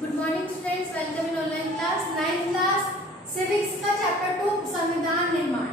Good morning students, welcome in online class 9th class civics का chapter 2 संविधान निर्माण।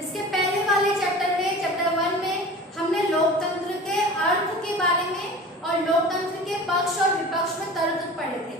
इसके पहले वाले चैप्टर में चैप्टर 1 में हमने लोकतंत्र के अर्थ के बारे में और लोकतंत्र के पक्ष और विपक्ष में तर्क पढ़े थे।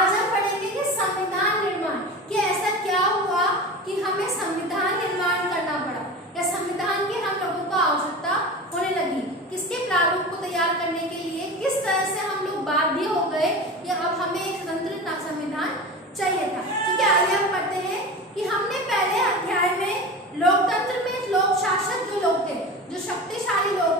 आज हम पढ़ेंगे कि संविधान निर्माण, कि ऐसा क्या हुआ कि हमें संविधान निर्माण करना पड़ा या संविधान की हम लोगों को आवश्यकता होने लगी। किसके प्रारूप को तैयार करने के लिए किस तरह से हम लोग बाध्य हो गए या अब हमें एक स्वतंत्र संविधान चाहिए था। ठीक है, आइए हम पढ़ते हैं कि हमने पहले अध्याय में लोकतंत्र में लोक शासक जो लोग थे, जो शक्तिशाली लोग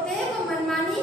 थे, वो मनमानी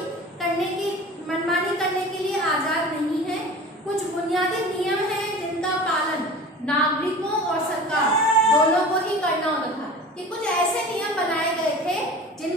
करने के लिए आजाद नहीं है। कुछ बुनियादी नियम हैं जिनका पालन नागरिकों और सरकार दोनों को ही करना होता था। कि कुछ ऐसे नियम बनाए गए थे जिन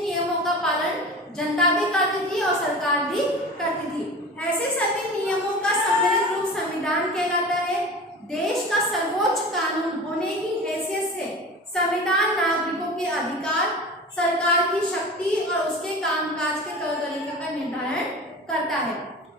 नियमों का पालन जनता भी करती थी और सरकार भी करती थी। ऐसे सभी नियमों का सम्मिलित रूप संविधान कहलाता है। देश का सर्वोच्च कानून होने की हैसियत से संविधान नागरिकों के अधिकार, सरकार की शक्ति और उसके कामकाज के तौर तरीके का निर्धारण करता है।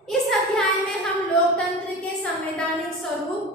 इस अध्याय में हम लोकतंत्र के संवैधानिक स्वरूप,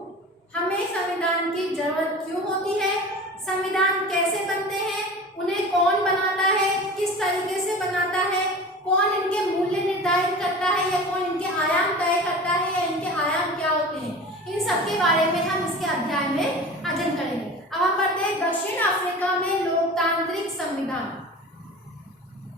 हमें संविधान की जरूरत क्यों होती है, संविधान कैसे बनते हैं, उन्हें कौन बनाता है, किस तरीके से बनाता है, कौन इनके मूल्य निर्धारित करता है या कौन इनके आयाम तय करता है या इनके आयाम क्या होते हैं, इन सब के बारे में हम इसके अध्याय में अध्ययन करेंगे। अब हम पढ़ते हैं दक्षिण अफ्रीका में लोकतांत्रिक संविधान।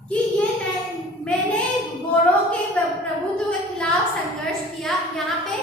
कि ये मैंने गोरों के प्रभुत्व के खिलाफ संघर्ष किया। यहाँ पे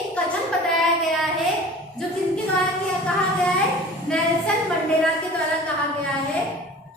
एक कथन बताया गया है जो किनके द्वारा कहा गया है, नेल्सन मंडेला के द्वारा कहा गया है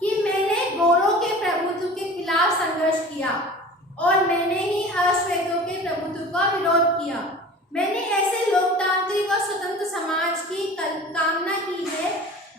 कि मैंने गोरों के प्रभुत्व के खिलाफ संघर्ष किया और मैंने ही अश्वेतों के प्रभुत्व का विरोध किया। मैंने ऐसे लोकतांत्रिक और स्वतंत्र समाज की कामना की है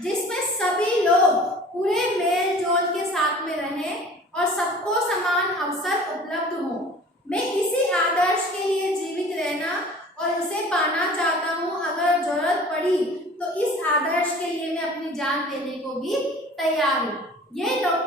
जिसमें सभी लोग पूरे मेल जोल के साथ में रहें और सबको समान अवसर उपलब्ध हो। मैं इसी आदर्श के लिए जीवित रहना और इसे पाना चाहता हूँ। अगर जरूरत पड़ी तो इस आदर्श के लिए मैं अपनी जान देने को भी तैयार हूँ। ये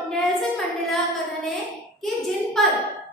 नेल्सन मंडेला का कथन है कि जिन पर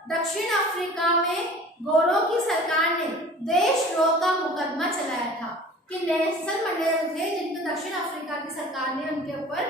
दक्षिण अफ्रीका में गोरों की सरकार ने देशद्रोह का मुकदमा चलाया था। कि नेल्सन मंडेला थे जिनको दक्षिण अफ्रीका की सरकार ने उनके ऊपर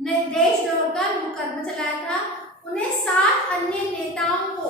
देशद्रोह का मुकदमा चलाया था। उन्हें 7 अन्य नेताओं को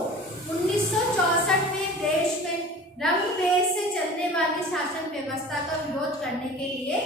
1964 में देश में रंग-भेद से चलने वाली शासन व्यवस्था का विरोध करने के लिए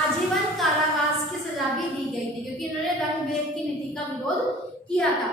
आजीवन कारावास की सजा भी दी गई थी, क्योंकि इन्होंने रंग-भेद की नीति का विरोध किया था।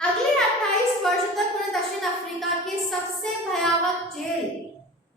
अगले 28 वर्ष तक उन्हें दक्षिण अफ्रीका की सबसे भयावह जेल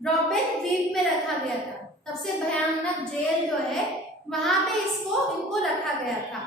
रॉबिन द्वीप में रखा गया था। सबसे भयानक जेल जो है वहां पे इनको रखा गया था।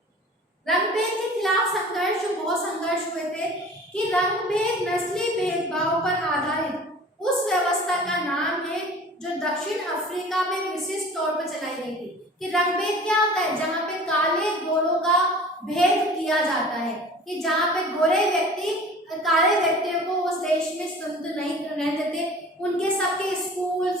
रंग-भेद के खिलाफ संघर्ष, जो बहुत संघर्ष हुए थे कि रंग-भेद नस्ली भेदभाव पर आधारित उस व्यवस्था का नाम है जो दक्षिण अफ्रीका में विशिष्ट तौर पर चलाई गई थी। कि रंग-भेद क्या होता है, जहाँ पे काले गोरों का भेद किया जाता है, कि जहाँ पे गोरे व्यक्ति काले व्यक्तियों को उस देश में स्वतंत्र नहीं रहने देते। उनके सबके स्कूल्स,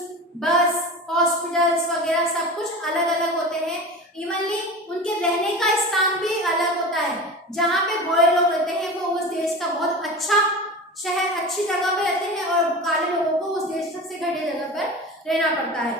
बस, हॉस्पिटल्स वगैरह सब कुछ अलग अलग होते हैं। इवनली उनके रहने का स्थान भी अलग होता है। जहाँ पे गोरे लोग रहते हैं वो उस देश का बहुत अच्छा शहर, अच्छी जगह पे रहते हैं और काले लोगों को उस देश सबसे घटिया जगह पर रहना पड़ता है।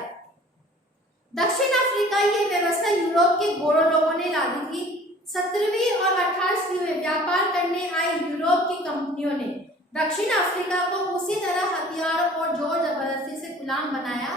दक्षिण अफ्रीका ये व्यवस्था यूरोप के गोरे लोगों ने लादी थी। 17वीं और 18वीं सदी में व्यापार करने आई यूरोप की कंपनियों ने दक्षिण अफ्रीका को उसी तरह हथियार और जोर जबरदस्ती से गुलाम बनाया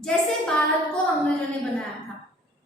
जैसे भारत को अंग्रेजों ने बनाया था।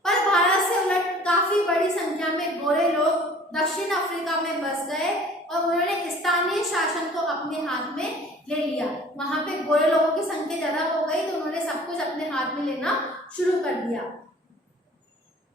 पर भारत से उलट काफी बड़ी संख्या में गोरे लोग दक्षिण अफ्रीका में बस गए और उन्होंने स्थानीय शासन को अपने हाथ में ले लिया। वहां पे गोरे लोगों की संख्या ज्यादा हो गई तो उन्होंने सब कुछ अपने हाथ में लेना शुरू कर दिया।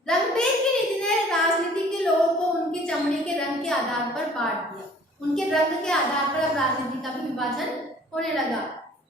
रंग-भेद की नीति ने राजनीति के लोगों को उनकी चमड़ी के रंग के आधार पर बांट दिया। उनके रंग के आधार पर अब राजनीति का भी विभाजन होने लगा।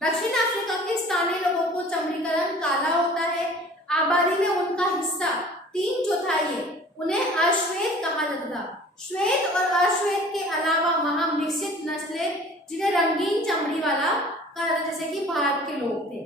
दक्षिण अफ्रीका के स्थानीय लोगों को चमड़ी का रंग काला होता है। आबादी में उनका हिस्सा 3/4 है। उन्हें अश्वेत कहा जाता था। श्वेत और अश्वेत के अलावा वहां मिश्रित नस्लें जिन्हें रंगीन चमड़ी वाला कहा जाता, जैसे कि भारत के लोग थे।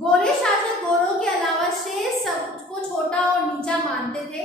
गोरे शासक गोरों के अलावा शेष सबको छोटा और नीचा मानते थे।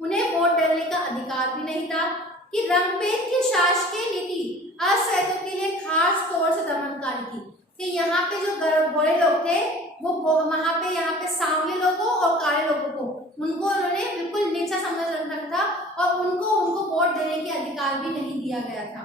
उन्हें वोट डालने का अधिकार भी नहीं था। कि रंग-भेद की शासकीय नीति अश्वेतों के लिए खास तौर से दमनकारी थी। कि यहाँ पे जो गोरे लोग थे वो वहाँ पे यहाँ पे सांवले लोगों और काले लोगों को उनको उन्होंने बिल्कुल नीचा समझ रखा था और उनको वोट देने के अधिकार भी नहीं दिया गया था।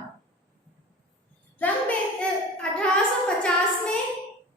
रंग 1850 में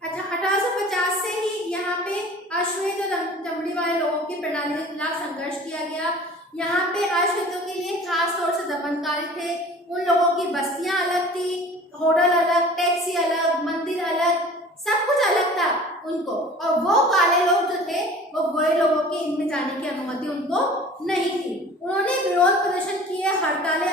1850 से ही यहाँ पे अश्वेत और चमड़ी वाले लोगों की प्रणाली के खिलाफ संघर्ष किया गया। यहाँ पे अश्वेतों के लिए खास तौर से दमनकारी थे। उन लोगों की बस्तियां अलग थी, होटल अलग, टैक्सी अलग, मंदिर अलग, सब कुछ अलग था उनको। और वो काले लोग जो थे वो गोरे लोगों की इनमें जाने की अनुमति उनको नहीं थी। उन्होंने विरोध प्रदर्शन किए, हड़तालें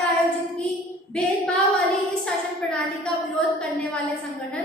आयोजित की। भेदभाव वाली इस शासन प्रणाली का विरोध करने वाले संगठन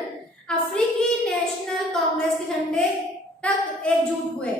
अफ्रीकी नेशनल कांग्रेस के झंडे तक एकजुट हुए।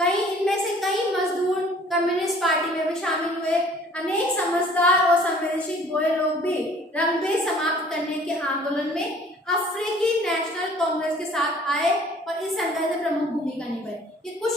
इनमें से कई मजदूर कम्युनिस्ट पार्टी में भी शामिल हुए। अनेक समझदार और संवेदनशील गोरे लोग भी रंगभेद समाप्त करने के आंदोलन में अफ्रीकी नेशनल कांग्रेस के साथ आए और इस संघर्ष में प्रमुख भूमिका निभाई। कि कुछ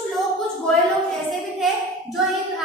गोरे लोग ऐसे भी थे जो इन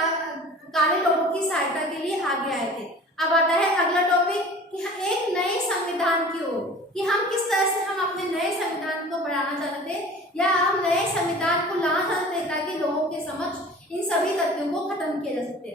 काले लोगों की सहायता के लिए आगे आए थे। अब आता है अगला टॉपिक कि एक नए संविधान की ओर, कि हम किस तरह से हम अपने नए संविधान को बढ़ाना चाहते थे या हम नए संविधान को लाना चाहते थे ताकि लोगों के समक्ष इन सभी तथ्यों को खत्म किया जा सके।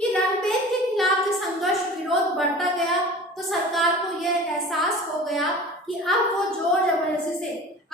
कि रंगभेद के खिलाफ जो संघर्ष विरोध बढ़ता गया तो सरकार को यह एहसास हो गया कि अब वो जोर जबरदस्ती से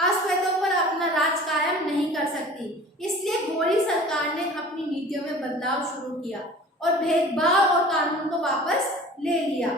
अश्वेतों पर अपना राज कायम नहीं कर सकती। इसलिए गोरी सरकार ने अपनी नीतियों में बदलाव शुरू किया और भेदभाव और कानून को वापस ले लिया।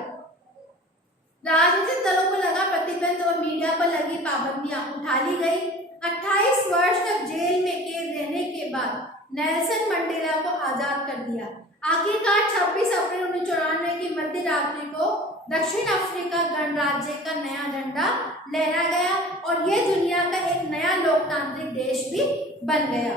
राजनीतिक दलों पर लगा प्रतिबंध और मीडिया पर लगी पाबंदियां उठा ली गई। 28 वर्ष तक जेल में कैद रहने के बाद नेल्सन मंडेला को आजाद कर दिया। आखिरकार 26 अप्रैल 1994 की मध्य रात्रि को दक्षिण अफ्रीका गणराज्य का नया झंडा लहरा गया और यह दुनिया का एक नया लोकतांत्रिक देश भी बन गया।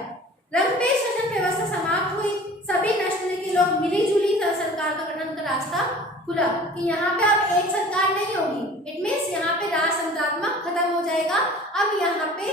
रंगभेद शासन व्यवस्था समाप्त हुई। सभी नस्ल के लोग मिलीजुली सरकार का गठन का रास्ता खुला कि यहाँ पे अब एक सरकार नहीं होगी। इट मीन्स यहाँ पे राजतंत्रात्मक खत्म हो जाएगा। अब यहाँ पे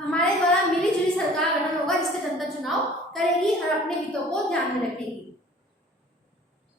हमारे द्वारा मिलीजुली सरकार गठन होगा जिसके जनता चुनाव करेगी और अपने हितों को ध्यान में रखेगी।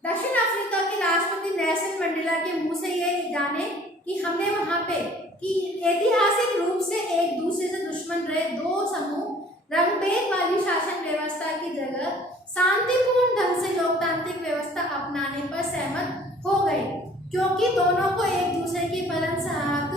दक्षिण अफ्रीका के राष्ट्रपति नेल्सन मंडेला के मुंह से ये जाने कि हमने वहां पे कि ऐतिहासिक रूप से एक दूसरे से दुश्मन रहे दो समूह रंगभेद वाली शासन व्यवस्था की जगह शांतिपूर्ण ढंग से लोकतांत्रिक व्यवस्था अपनाने पर सहमत हो गए, क्योंकि दोनों को एक दूसरे की बलनसाहत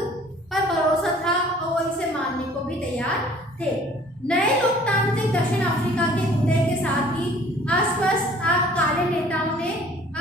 पर भरोसा था और वो इसे मानने को भी तैयार थे। नए लोकतांत्रिक दक्षिण अफ्रीका के उदय के साथ ही अस्वस्थ काले नेताओं ने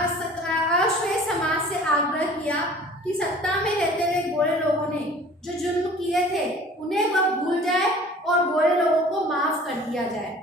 अश्वेत समाज से आग्रह किया कि सत्ता में रहते हुए गोरे लोगों ने जो जुर्म किए थे उन्हें वह भूल जाए और गोरे लोगों को माफ कर दिया जाए।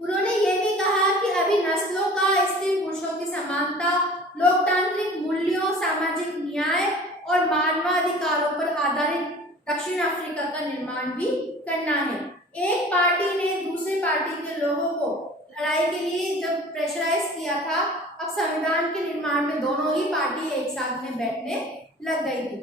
उन्होंने ये भी कहा कि अभी नस्लों का, स्त्री पुरुषों की समानता, लोकतांत्रिक मूल्यों, सामाजिक न्याय और मानवाधिकारों पर आधारित दक्षिण अफ्रीका का निर्माण भी करना है। एक पार्टी ने दूसरी पार्टी के लोगों को लड़ाई के लिए जब प्रेशराइज किया था, अब संविधान के निर्माण में दोनों ही पार्टी एक साथ में बैठने लग गई थी।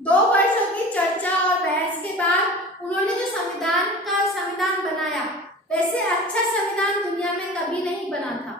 2 वर्षों की चर्चा और बहस के बाद उन्होंने जो संविधान बनाया, वैसे अच्छा संविधान दुनिया में कभी नहीं बना था।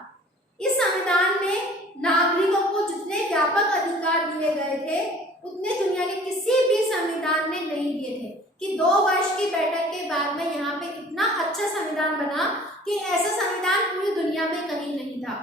इस संविधान में नागरिकों को जितने व्यापक अधिकार दिए गए थे उतने दुनिया के किसी भी संविधान ने नहीं दिए थे। कि 2 वर्ष की बैठक के बाद में यहाँ पे इतना अच्छा संविधान बना कि ऐसा संविधान पूरी दुनिया में कहीं नहीं था।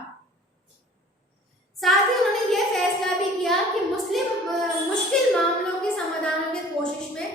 साथ ही उन्होंने ये फैसला भी किया कि मुश्किल मामलों के समाधान की कोशिश में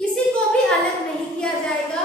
किसी को भी अलग नहीं किया जाएगा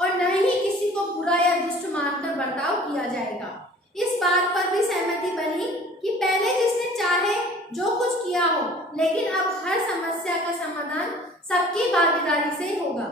और न ही किसी को बुरा या दुष्ट मानकर बर्ताव किया जाएगा। इस बात पर भी सहमति बनी कि पहले जिसने चाहे जो कुछ किया हो, लेकिन अब हर समस्या का समाधान सबकी भागीदारी से होगा।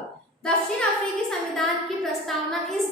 दक्षिण अफ्रीकी संविधान की प्रस्तावना इस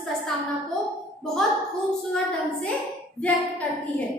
प्रस्तावना को बहुत खूबसूरत ढंग से व्यक्त करती है।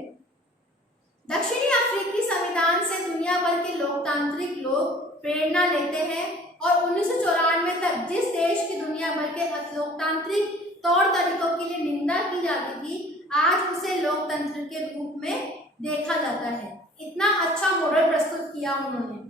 दक्षिणी अफ्रीकी संविधान से दुनिया भर के लोकतांत्रिक लोग प्रेरणा लेते हैं और 1994 तक जिस देश की दुनिया भर के लोकतांत्रिक तौर तरीकों के लिए निंदा की जाती थी, आज उसे लोकतंत्र के रूप में देखा जाता है। इतना अच्छा मॉडल प्रस्तुत किया उन्होंने।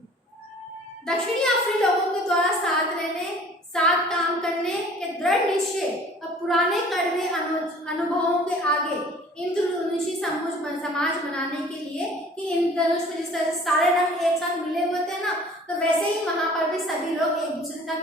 दक्षिणी अफ्रीकी लोगों के द्वारा साथ रहने, साथ काम करने के दृढ़ निश्चय और पुराने कड़वे अनुभवों के आगे इंद्रधनुषी समाज बनाने के लिए कि इंद्रधनुष में जिस तरह से सारे रंग एक साथ मिले हुए थे ना, तो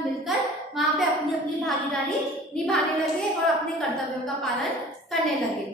सब मिलकर वहां पे अपनी अपनी भागीदारी निभाने लगे और अपने कर्तव्यों का पालन करने लगे।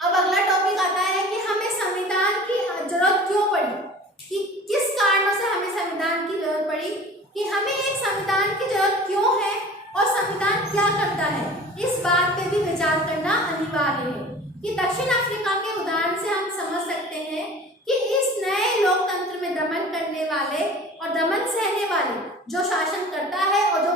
अब अगला टॉपिक आता है कि हमें संविधान की जरूरत क्यों पड़ी, कि किस कारणों से हमें संविधान की जरूरत पड़ी, कि हमें एक संविधान की जरूरत क्यों है और संविधान क्या करता है। इस बात पे भी विचार करना अनिवार्य है कि दक्षिण अफ्रीका के उदाहरण से हम समझ सकते हैं कि इस नए लोकतंत्र में दमन करने वाले और दमन सहने वाले जो शासन करता है और जो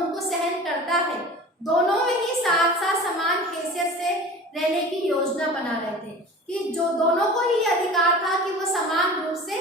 उनको सहन करता है, दोनों ही साथ साथ समान हैसियत से रहने की योजना बना रहे थे, कि जो दोनों को ही अधिकार था कि वो समान रूप से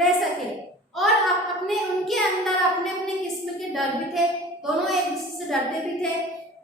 रह सके और अपने उनके अंदर अपने अपने किस्म के डर भी थे, दोनों एक दूसरे से डरते भी थे।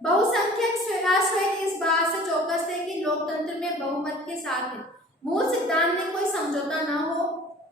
बहुसंख्यक श्वेत इस बात से चौकस थे कि लोकतंत्र में बहुमत के साथ मूल सिद्धांत में कोई समझौता न हो।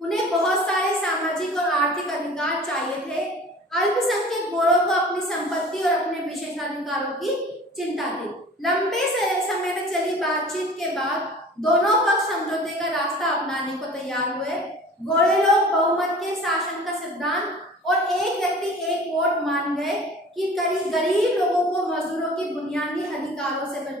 उन्हें बहुत सारे सामाजिक और आर्थिक अधिकार चाहिए थे। अल्पसंख्यक गोरों को अपनी संपत्ति और अपने विशेषाधिकारों की चिंता थी। लंबे समय तक चली बातचीत के बाद दोनों पक्ष समझौते का रास्ता अपनाने को तैयार हुए। गोरे लोग बहुमत के शासन का सिद्धांत और एक व्यक्ति एक वोट मान गए कि गरीब लोगों को मजदूरों की बुनियादी अधिकारों से पर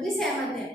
भी सहमत है।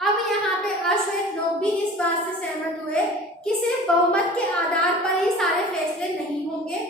अब यहाँ पे अश्वेत लोग भी इस बात से सहमत हुए कि सिर्फ बहुमत के आधार पर ही सारे फैसले नहीं होंगे।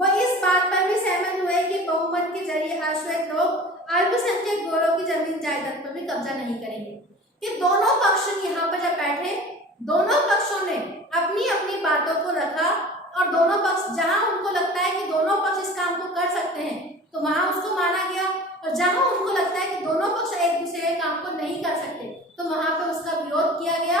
वह इस बात पर भी सहमत हुए कि बहुमत के जरिए अश्वेत लोग अल्पसंख्यक गोरों की जमीन जायदाद पर भी कब्जा नहीं करेंगे। कि दोनों पक्ष यहाँ पर जब बैठे, दोनों पक्षों ने अपनी अपनी बातों को रखा और दोनों पक्ष जहां उनको लगता है कि दोनों पक्ष इस काम को कर सकते हैं तो वहां उसको माना गया, और जहां उनको लगता है कि दोनों पक्ष एक दूसरे के काम को नहीं कर सकते तो वहां पर उसका विरोध किया गया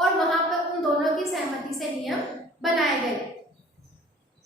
और वहां पर उन दोनों की सहमति से नियम बनाए गए।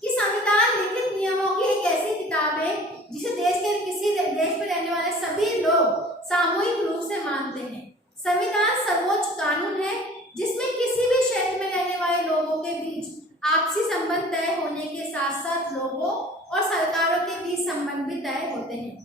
कि संविधान लिखित नियमों की एक ऐसी किताब है जिसे देश के किसी देश में रहने वाले सभी लोग सामूहिक रूप से मानते हैं। संविधान सर्वोच्च कानून है जिसमें किसी भी क्षेत्र में रहने वाले लोगों के बीच आपसी संबंध तय होने के साथ साथ लोगों और सरकारों के बीच संबंध भी तय होते हैं।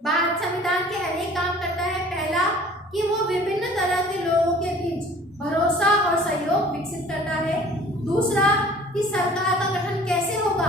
भारत संविधान के अनेक काम करता है। पहला, कि वो विभिन्न तरह के लोगों के बीच भरोसा और सहयोग विकसित करता है। दूसरा, कि सरकार का गठन कैसे होगा,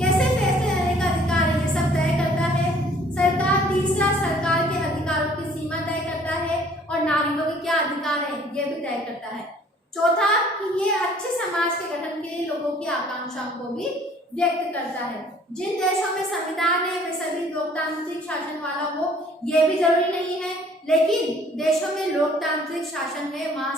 कैसे फैसले लेने का अधिकार है, ये सब तय करता है सरकार। तीसरा, सरकार के अधिकारों की सीमा तय करता है और नागरिकों के क्या अधिकार है ये भी तय करता है। चौथा, कि ये अच्छे समाज के गठन के लिए लोगों की आकांक्षाओं को भी व्यक्त करता है। जिन देशों में संविधान है वे सभी लोकतांत्रिक शासन वाला हो ये भी जरूरी नहीं है, लेकिन देशों में लोकतांत्रिक शासन है वहाँ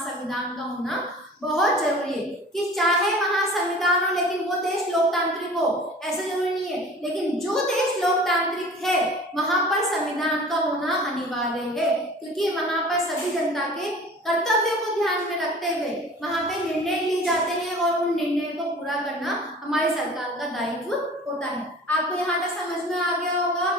संविधान का होना बहुत जरूरी है। कि चाहे वहाँ संविधान हो लेकिन वो देश लोकतांत्रिक हो ऐसा जरूरी नहीं है, लेकिन जो देश लोकतांत्रिक है वहाँ पर संविधान का होना अनिवार्य है, क्योंकि वहाँ पर सभी जनता के कर्तव्यों को ध्यान में रखते हुए वहाँ पे निर्णय लिए जाते हैं और उन निर्णयों को पूरा करना हमारी सरकार का दायित्व होता है। आपको यहाँ तक समझ में आ गया होगा।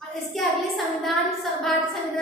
और इसके अगले संविधान भारत संविधान